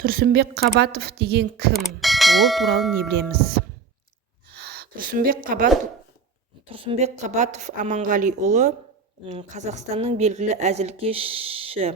Тұрсынбек Қабатов деген кім? Ол туралы не білеміз? Тұрсынбек Қабатов Аманғалиұлы Қазақстанның белгілі әзілкеші.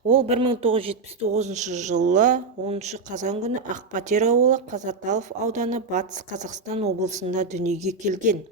Ол 1979 жылы 10 қазан күні Ақбатер ауылы, Қазаталов ауданы, Батыс Қазақстан облысында дүниеге келген.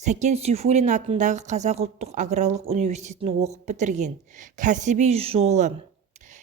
Сәкен Сейфуллин атындағы Қазақ ұлттық аграрлық университетін оқып бітірген. Кәсіби жолы: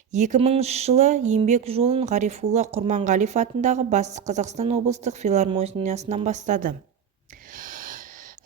2000 жылы еңбек жолын Ғарифолла Құрманғалиев атындағы Батыс Қазақстан облыстық филармониясынан бастады.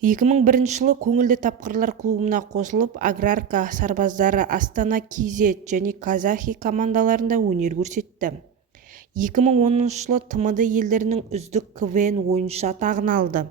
2001 жылы көңілді тапқырлар клубына қосылып, Аграрка, Сарбаздары, Астана KZ және Казахи командаларында өнер көрсетті. 2010 жылы ТМД елдерінің үздік КВН ойыншы атағын алды.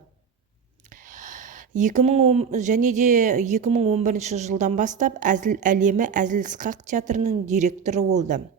2011 жылдан бастап Әзіл әлемі Әзіл-Сықақ театрының директоры болды.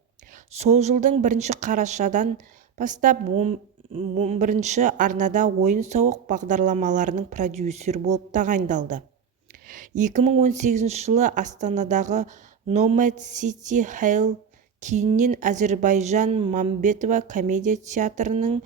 Сол жылдың 1 қарашадан бастап 11 арнада ойын-сауық бағдарламаларының продюсері болып тағайындалды. 2018 жылы Астанадағы Nomad City Hall, кейіннен Әзірбайжан Мамбетова комедия театрының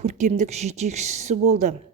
көркемдік жетекшісі болды.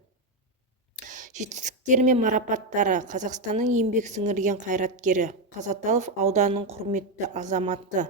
Жетістіктері мен марапаттары: Қазақстанның еңбек сіңірген қайраткері, Қазаталов ауданының құрметті азаматы,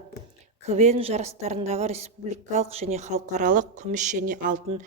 КВН жарыстарындағы республикалық және халықаралық күміс және алтын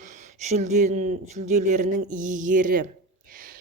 жүлделерінің иегері.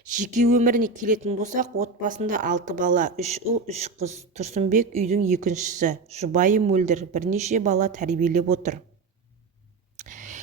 Жеке өміріне келетін болсақ, отбасында 6 бала, 3 ұл, 3 қыз. Тұрсынбек үйдің екіншісі, жұбайы мөлдір, бірнеше бала тәрбиелеп отыр.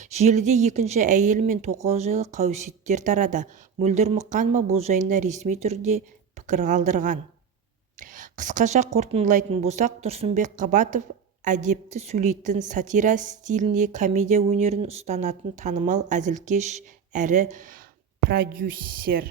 Желіде екінші әйелі мен тоқал жайлы қауесеттер тарады. Мөлдір Мұқанова бұл жайында ресми түрде пікір қалдырған. Қысқаша қорытындылайтын болсақ, Тұрсынбек Қабатов әдепті сөйлейтін, сатира стилінде комедия өнерін ұстанатын танымал әзілкеш әрі продюсер.